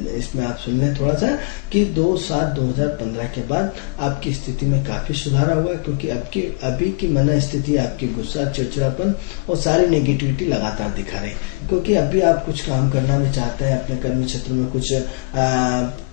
इसमें आप सुन लें थोड़ा सा कि 2/7/2015 के बाद आपकी स्थिति में काफी सुधार हुआ, क्योंकि अभी की मन स्थिति आपकी गुस्सा, चिड़चिड़ापन और सारी नेगेटिविटी लगातार दिखा रही, क्योंकि अभी आप कुछ काम करना भी चाहते हैं, अपने कर्म क्षेत्र में कुछ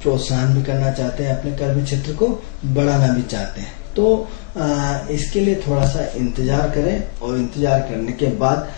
प्रोत्साहन भी करना चाहते हैं, अपने कर्म क्षेत्र को बढ़ाना भी चाहते हैं। तो इसके लिए थोड़ा सा इंतजार करें, और इंतजार करने के बाद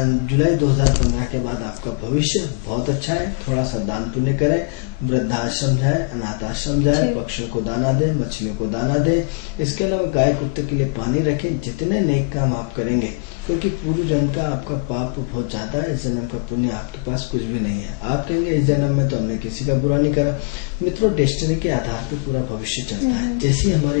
जुलाई 2015 के बाद आपका भविष्य बहुत अच्छा है। थोड़ा सा दान पुण्य करें, वृद्धाश्रम जाए, अनाथ आश्रम जाए, पक्षियों को दाना दे, मछलियों को दाना दे। इसके अलावा गाय कुत्ते के लिए पानी रखें। जितने नेक काम आप करेंगे, क्योंकि पूर्व जन्म का आपका पाप बहुत ज्यादा है, इस जन्म का पुण्य आपके पास कुछ भी नहीं है। आप कहेंगे इस जन्म में तो हमने किसी का बुरा नहीं करा। मित्रों, डेस्टिनी के आधार पर पूरा भविष्य चलता है। जैसी हमारी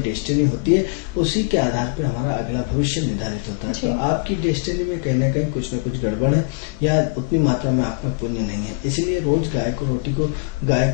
डेस्टिनी होती है, उसी के आधार पर हमारा अगला भविष्य निर्धारित होता है। तो आपकी डेस्टिनी में कहीं ना कहीं कुछ न कुछ गड़बड़ है, या उतनी मात्रा में आपका पुण्य नहीं है। इसलिए रोज गाय को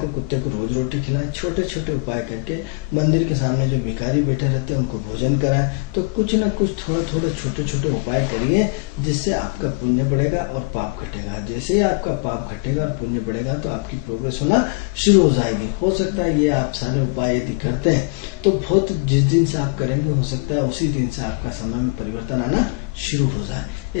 कुत्ते को रोज रोटी खिलाएं, छोटे छोटे उपाय करके। मंदिर के सामने जो भिखारी बैठे रहते हैं उनको भोजन कराएं। तो कुछ न कुछ थोड़ा छोटे छोटे उपाय करिए, जिससे आपका पुण्य बढ़ेगा और पाप घटेगा। जैसे ही आपका पाप घटेगा और पुण्य बढ़ेगा, तो आपकी प्रोग्रेस होना शुरू हो जाएगी। हो सकता है ये आप सारे उपाय यदि करते हैं, तो बहुत जिस दिन से आप करेंगे, हो सकता है उसी दिन से आपका समय में परिवर्तन आना शुरू हो जाए।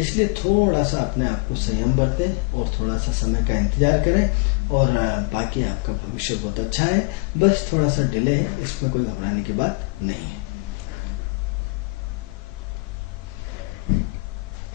इसलिए थोड़ा सा अपने आप को संयम बरतें और थोड़ा सा समय का इंतजार करें, और बाकी आपका भविष्य बहुत अच्छा है। बस थोड़ा सा डिले है, इसमें कोई घबराने की बात नहीं है।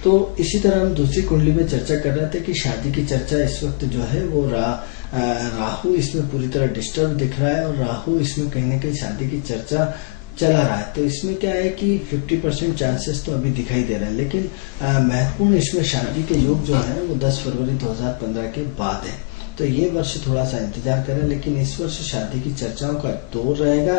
तो इसी तरह हम दूसरी कुंडली में चर्चा कर रहे थे कि शादी की चर्चा इस वक्त जो है वो राहु इसमें पूरी तरह डिस्टर्ब दिख रहा है, और राहु इसमें कहीं न कहीं शादी की चर्चा चला रहा है। तो इसमें क्या है कि 50% चांसेस तो अभी दिखाई दे रहे हैं, लेकिन महत्वपूर्ण इसमें शादी के योग जो है वो 10 फरवरी 2015 के बाद है। तो ये वर्ष थोड़ा सा इंतजार करें, लेकिन इस वर्ष शादी की चर्चाओं का दौर रहेगा,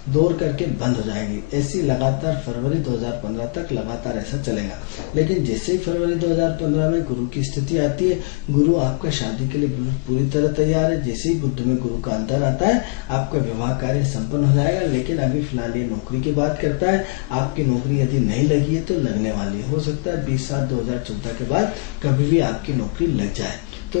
दौर करके बंद हो जाएगी। ऐसी लगातार फरवरी 2015 तक लगातार ऐसा चलेगा। लेकिन जैसे ही फरवरी 2015 में गुरु की स्थिति आती है, गुरु आपका शादी के लिए पूरी तरह तैयार है। जैसे ही बुध में गुरु का अंतर आता है, आपका विवाह कार्य संपन्न हो जाएगा। लेकिन अभी फिलहाल ये नौकरी की बात करता है। आपकी नौकरी यदि नहीं लगी है तो लगने वाली है। हो सकता है 20/7/2014 के बाद कभी भी आपकी नौकरी लग जाए। तो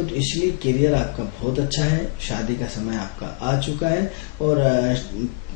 इसलिए करियर आपका बहुत अच्छा है, शादी का समय आपका आ चुका है, और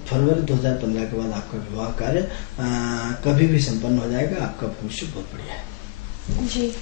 फरवरी 2015 के बाद आपका विवाह कार्य कभी भी संपन्न हो जाएगा। आपका भविष्य बहुत बढ़िया है जी।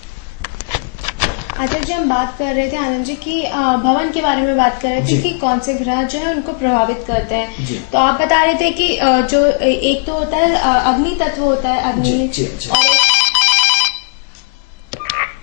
आचार्य जी, हम बात कर रहे थे आनंद जी की भवन के बारे में बात कर रहे थे कि कौन से ग्रह जो है उनको प्रभावित करते हैं। तो आप बता रहे थे कि जो एक तो होता है अग्नि तत्व होता है, अग्नि।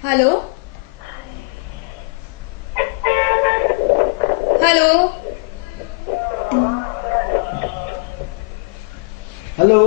हेलो हेलो हेलो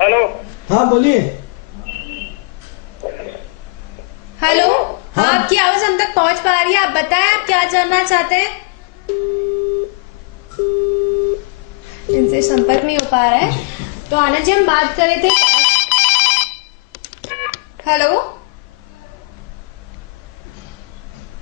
हेलो, हाँ बोलिए। हेलो, हाँ आपकी आवाज हम तक पहुंच पा रही है। आप बताएं, आप क्या जानना चाहते हैं? इनसे संपर्क नहीं हो पा रहा है। तो आनंद जी, हम बात कर रहे थे।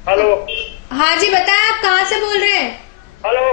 हेलो हाँ जी बताएं, आप कहाँ से बोल रहे हैं? Hello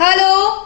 hello.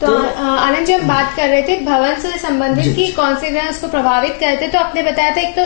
तो आनंद जी, हम बात कर रहे थे भवन से संबंधित जी। कि कौन से ग्रह उसको प्रभावित करते, तो आपने बताया था एक तो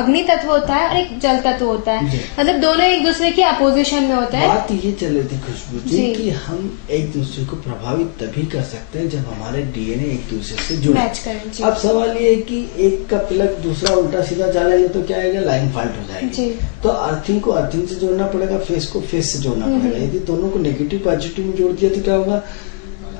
अग्नि तत्व होता है और एक जल तत्व होता है, जी। मतलब दोनों एक दूसरे की अपोजिशन में होते हैं। बात ये चल रही थी खुशबू जी जी। कि हम एक दूसरे को प्रभावित तभी कर सकते हैं जब हमारे डीएनए एक दूसरे से जुड़े। मैच करें जी। अब सवाल ये है कि एक का प्लग दूसरा उल्टा सीधा डालेंगे तो क्या आएगा, लाइन फॉल्ट हो जाएगी। जी। तो अर्थिंग को अर्थिंग से जोड़ना पड़ेगा, फेस को फेस से जोड़ना पड़ेगा। यदि दोनों को नेगेटिव पॉजिटिव में जोड़ दिया तो क्या होगा,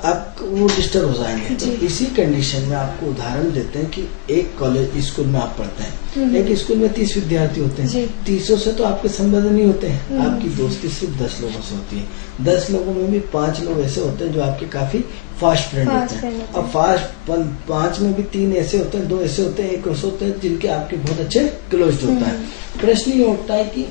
आप वो डिस्टर्ब हो जाएंगे। तो इसी कंडीशन में आपको उदाहरण देते हैं कि एक कॉलेज स्कूल में आप पढ़ते हैं, एक स्कूल में 30 विद्यार्थी होते हैं, 30 से तो आपके संबंध नहीं होते हैं, आपकी दोस्ती सिर्फ 10 लोगों से होती है। 10 लोगों में भी 5 लोग ऐसे होते हैं जो आपके काफी फास्ट फ्रेंड होते हैं। अब फास्ट 5 में भी 3 ऐसे होते हैं, 2 ऐसे होते हैं, 1 ऐसे होते हैं जिनके आपके बहुत अच्छे क्लोज होता है। प्रश्न ये उठता है कि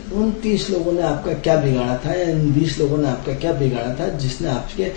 उन 30 लोगों ने आपका क्या बिगाड़ा था या उन 20 लोगों ने आपका क्या बिगाड़ा था जिसने आपके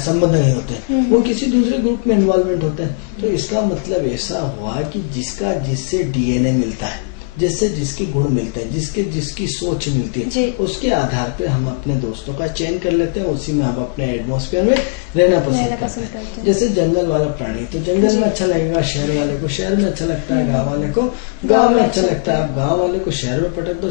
संबंध नहीं होते, वो किसी दूसरे ग्रुप में इन्वॉल्वमेंट होते हैं। तो इसका मतलब ऐसा हुआ कि जिसका जिससे डीएनए मिलता है, जिससे जिसके गुण मिलते हैं, जिसकी सोच मिलती है, उसके आधार पे हम अपने दोस्तों का चयन कर लेते हैं, उसी में हम अपने एटमॉस्फेयर में रहना पसंद करते हैं। जैसे जंगल वाला प्राणी तो जंगल में अच्छा लगेगा, शहर वाले को शहर में अच्छा लगता है, गांव वाले को गांव में अच्छा लगता है। आप गांव वाले को शहर में पटक दो,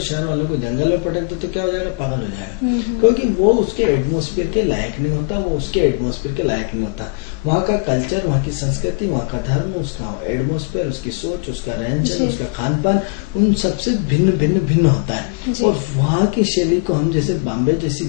शहर वाले को जंगल में पटक दो, तो क्या हो जाएगा, पागल हो जाएगा, क्योंकि वो उसके एटमॉस्फेयर के लायक नहीं होता, वो उसके एटमॉस्फेयर के लायक नहीं होता। वहाँ का कल्चर, वहाँ की संस्कृति, वहाँ का धर्म, उसका एटमॉस्फेयर, उसकी सोच, उसका रहन सहन, उसका खान पान उन सबसे भिन्न भिन्न भिन्न होता है। और वहाँ की शैली को हम जैसे बॉम्बे जैसी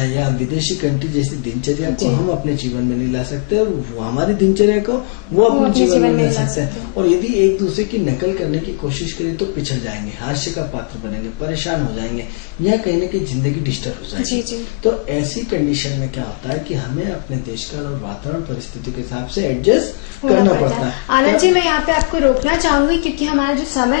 या विदेशी कंट्री जैसी दिनचर्या को हम अपने जीवन में नहीं ला सकते, और हमारी दिनचर्या को वो अपने जीवन में नहीं ला सकते हैं। और यदि एक दूसरे की नकल करने की कोशिश करें तो पिछड़ जाएंगे, हास्य का पात्र बनेंगे, परेशान हो जाएंगे, या कहीं ना कहीं जिंदगी डिस्टर्ब हो जाएगी। तो ऐसी कंडीशन में क्या होता है कि हमें अपने देश काल और वातावरण परिस्थिति के हिसाब से एडजस्ट करना पड़ता है। आनंद जी, मैं यहाँ पे आपको रोकना चाहूंगी क्योंकि हमारा जो समय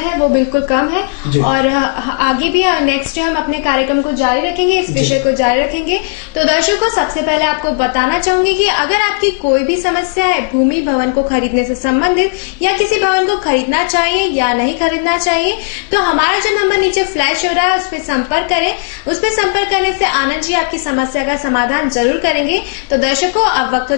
है वो बिल्कुल कम है, और आगे भी नेक्स्ट हम अपने कार्यक्रम को जारी रखेंगे, इस विषय को जारी रखेंगे। तो दर्शकों, सबसे पहले आपको बताना चाहूंगी कि अगर आपकी कोई भी समस्या है भूमि भवन को खरीदने से संबंधित, या किसी भवन को खरीदना चाहिए या नहीं खरीदना चाहिए, तो हमारा जो नंबर नीचे फ्लैश हो रहा है उस पर संपर्क करें। उस पर संपर्क करने से आनंद जी आपकी समस्या का समाधान जरूर करेंगे। तो दर्शकों, अब वक्त तो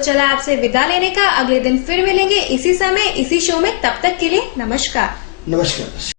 चला आपसे विदा लेने का। अगले दिन फिर मिलेंगे इसी समय इसी शो में, तब तक के लिए नमस्कार। नमस्कार।